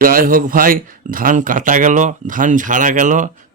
যাই হোক ভাই, ধান কাটা গেল, ধান ঝাড়া গেল,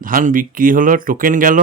ধান বিক্রি হলো, টোকেন গেল,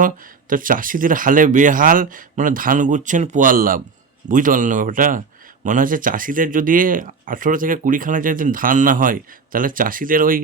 তো চাষিদের হালে বেহাল। মানে ধান গুচ্ছেন পোয়াল লাভ, বুঝতে পারলেন না ব্যাপারটা? মনে হচ্ছে চাষিদের যদি 18 থেকে 20 খানা যদি ধান না হয়, তাহলে চাষিদের ওই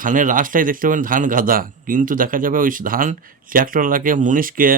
ধানের রাশটাই দেখতে পাবেন ধান গাদা, কিন্তু দেখা যাবে ওই ধান ট্র্যাক্টরওয়ালাকে, মুনিশকে,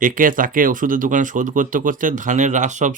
একে তাকে ওষুধের দোকানে শোধ করতে করতে ধানের রাশ সব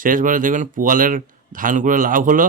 শেষবারে দেখবেন পোয়ালের ধানগুলো লাভ হলো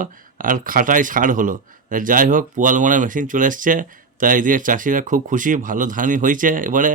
আর খাটাই ছাড় হলো। যাই হোক, পোয়াল মারা মেশিন চলে এসছে, তাই এদিকে চাষিরা খুব খুশি, ভালো ধানই হয়েছে এবারে।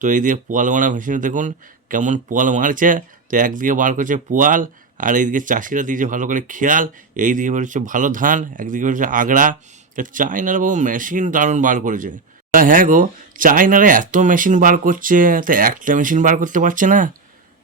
তো এইদিকে পোয়াল মারা মেশিনে দেখুন কেমন পোয়াল মারছে। তো একদিকে বার করছে পোয়াল, আর এইদিকে চাষিরা দিয়েছে ভালো করে খেয়াল। এইদিকে বেরোচ্ছে ভালো ধান, একদিকে বেরোচ্ছে আগড়া। তা চায়নার বাবু মেশিন দারুণ বার করেছে। হ্যাঁ গো, চায়নারা এত মেশিন বার করছে, তা একটা মেশিন বার করতে পারছে না?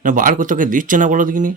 না বার করতে ওকে দিচ্ছে না বলো দেখিনি?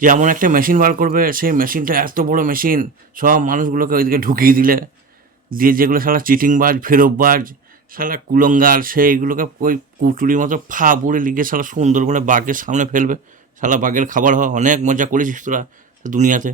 যে এমন একটা মেশিন বার করবে, সেই মেশিনটা এত বড় মেশিন, সব মানুষগুলোকে ওইদিকে ঢুকিয়ে দিলে, দিয়ে যেগুলো শালা চিটিংবাজ, ফেরববাজ, শালা কুলঙ্গার, সেইগুলোকে ওই কুটুরির মতো ফা পুড়ে লিখে শালা সুন্দর করে বাঘের সামনে ফেলবে। শালা বাঘের খাবার হয়, অনেক মজা করেছিস তোরা দুনিয়াতে।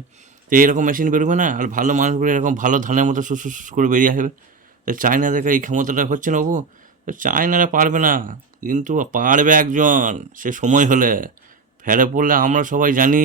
তো এরকম মেশিন বেরোবে না, আর ভালো মানুষগুলো এরকম ভালো ধানের মতো সুস করে বেরিয়ে আসবে। তো চায়না থেকে এই ক্ষমতাটা হচ্ছে না বাবু। তো চায়নারা পারবে না, কিন্তু পারবে একজন, সে সময় হলে। ফেরে পড়লে আমরা সবাই জানি,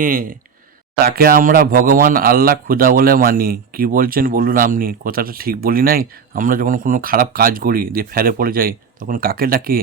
তাকে আমরা ভগবান, আল্লাহ, খুদা বলে মানি। কি বলছেন বলুন আপনি? কথাটা ঠিক বলি নাই? আমরা যখন কোনো খারাপ কাজ করি দিয়ে ফেরে পড়ে যাই, তখন কাকে ডাকি?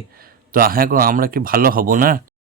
তো হ্যাঁ গো, আমরা কি ভালো হব না?